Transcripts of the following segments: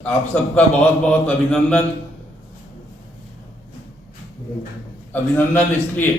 आप सबका बहुत बहुत अभिनंदन। अभिनंदन इसलिए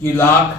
कि लाख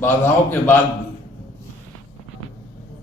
बाधाओं के बाद भी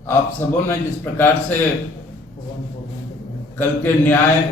आप सबों ने जिस प्रकार से कल के न्याय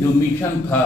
जो मिशन था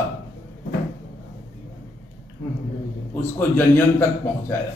उसको जन जन तक पहुंचाया।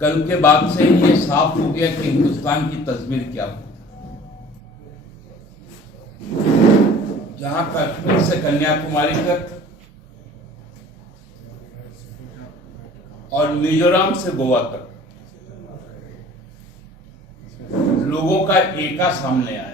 कल के बाद से ये साफ हो गया कि हिंदुस्तान की तस्वीर क्या हो। जहां कश्मीर से कन्याकुमारी तक और मिजोरम से गोवा तक लोगों का एका सामने आया।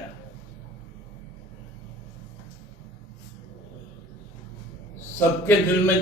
सबके दिल में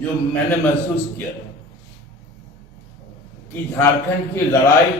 जो मैंने महसूस किया कि झारखंड की लड़ाई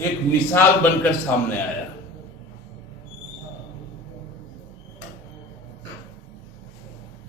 एक मिसाल बनकर सामने आया।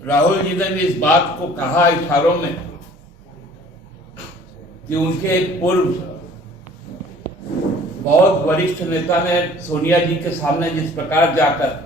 राहुल जी ने भी इस बात को कहा इशारों में कि उनके एक पूर्व बहुत वरिष्ठ नेता ने सोनिया जी के सामने जिस प्रकार जाकर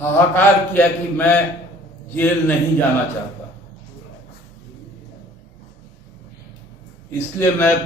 हाहाकार किया कि मैं जेल नहीं जाना चाहता, इसलिए मैं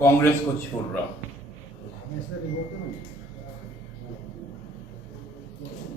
कांग्रेस को छोड़ रहा हूं।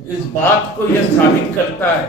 इस बात को यह साबित करता है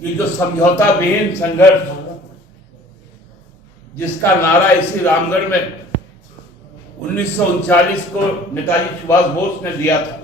कि जो समझौता विहीन संघर्ष जिसका नारा इसी रामगढ़ में 1939 को नेताजी सुभाष बोस ने दिया था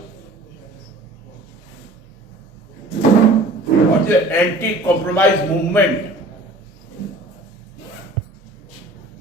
और जो एंटी कॉम्प्रोमाइज मूवमेंट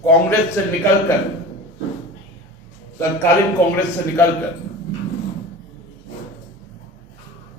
कांग्रेस से निकलकर, तत्कालीन कांग्रेस से निकलकर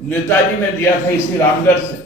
नेताजी ने दिया था इसी रामगढ़ से,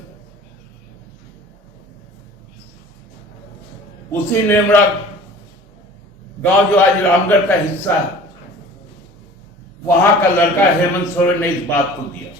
उसी नेमरा गांव जो आज रामगढ़ का हिस्सा है, वहां का लड़का हेमंत सोरेन ने इस बात को दिया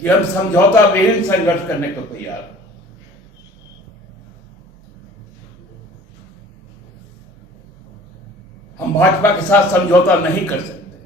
कि हम समझौता विहीन संघर्ष करने को तैयार हैं। हम भाजपा के साथ समझौता नहीं कर सकते,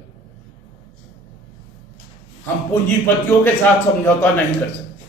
हम पूंजीपतियों के साथ समझौता नहीं कर सकते,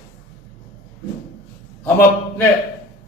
हम अपने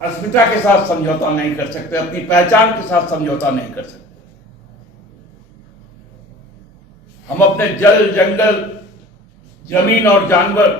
अस्मिता के साथ समझौता नहीं कर सकते, अपनी पहचान के साथ समझौता नहीं कर सकते। हम अपने जल, जंगल, जमीन और जानवर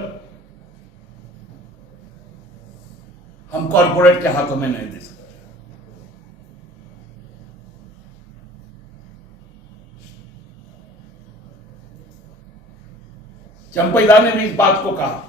हम कॉरपोरेट के हाथों में नहीं दे सकते। चंपैदा ने भी इस बात को कहा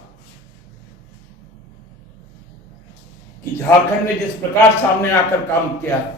कि झारखंड ने जिस प्रकार सामने आकर काम किया है,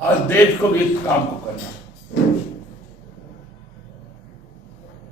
आज देश को भी इस काम को करना है।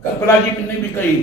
कल्पना जी ने भी कही,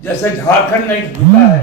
जैसे झारखंड नहीं झुका है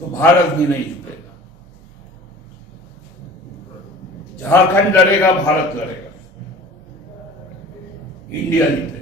तो भारत भी नहीं झुकेगा। झारखंड लड़ेगा, भारत लड़ेगा, इंडिया जीतेगा।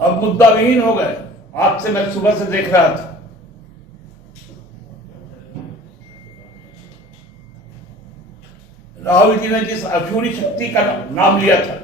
अब मुद्दा विहीन हो गए। आज से मैं सुबह से देख रहा था, राहुल जी ने जिस असूरी शक्ति का नाम लिया था,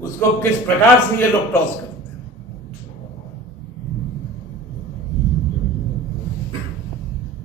उसको किस प्रकार से ये लोग टॉस करते हैं।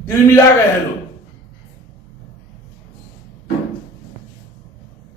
दिल मिला गए हैं लोग।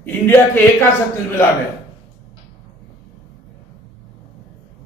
इंडिया के एका से तिल मिला गया,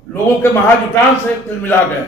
लोगों के महाजुटान से तिल मिला गए।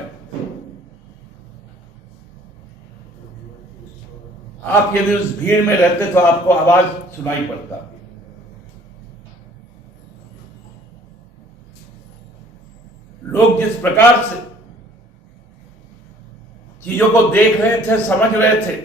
आप यदि उस भीड़ में रहते तो आपको आवाज सुनाई पड़ता। लोग जिस प्रकार से चीजों को देख रहे थे, समझ रहे थे,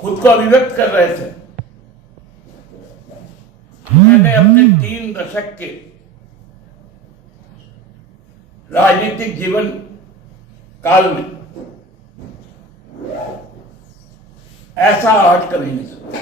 खुद को अभिव्यक्त कर रहे थे, मैंने अपने 3 दशक के राजनीतिक जीवन काल में ऐसा आहट कभी नहीं सुना,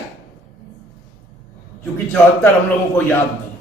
क्योंकि 74 हम लोगों को याद नहीं।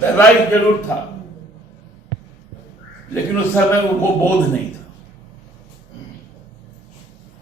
वैवाहिक जरूर था, लेकिन उस समय वो बोध नहीं था।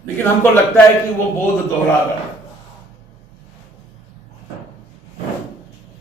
लेकिन हमको लगता है कि वो बोध दोहरा रहा है।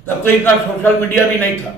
तब तो इतना सोशल मीडिया भी नहीं था,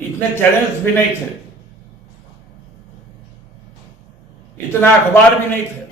इतने चैनल्स भी नहीं थे, इतना अखबार भी नहीं थे।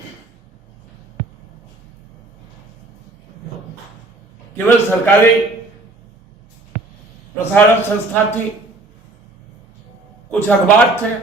केवल सरकारी प्रसारण संस्था थी, कुछ अखबार थे,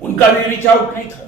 उनका भी रीच आउट नहीं था।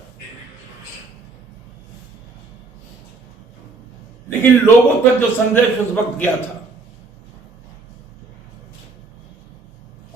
लेकिन लोगों तक जो संदेश उस वक्त गया था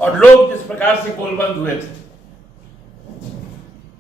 और लोग जिस प्रकार से गोलबंद हुए थे,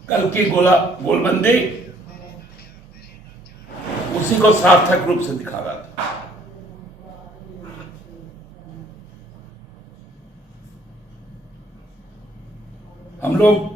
कल की गोलबंदी उसी को सार्थक रूप से दिखा रहा था। हम लोग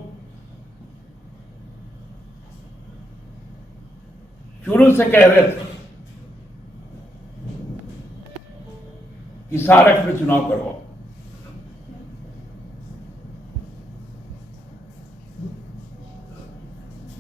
शुरू से कह रहे थे कि सारक में चुनाव करवाओ।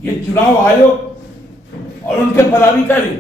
ये चुनाव आयोग और उनके पदाधिकारी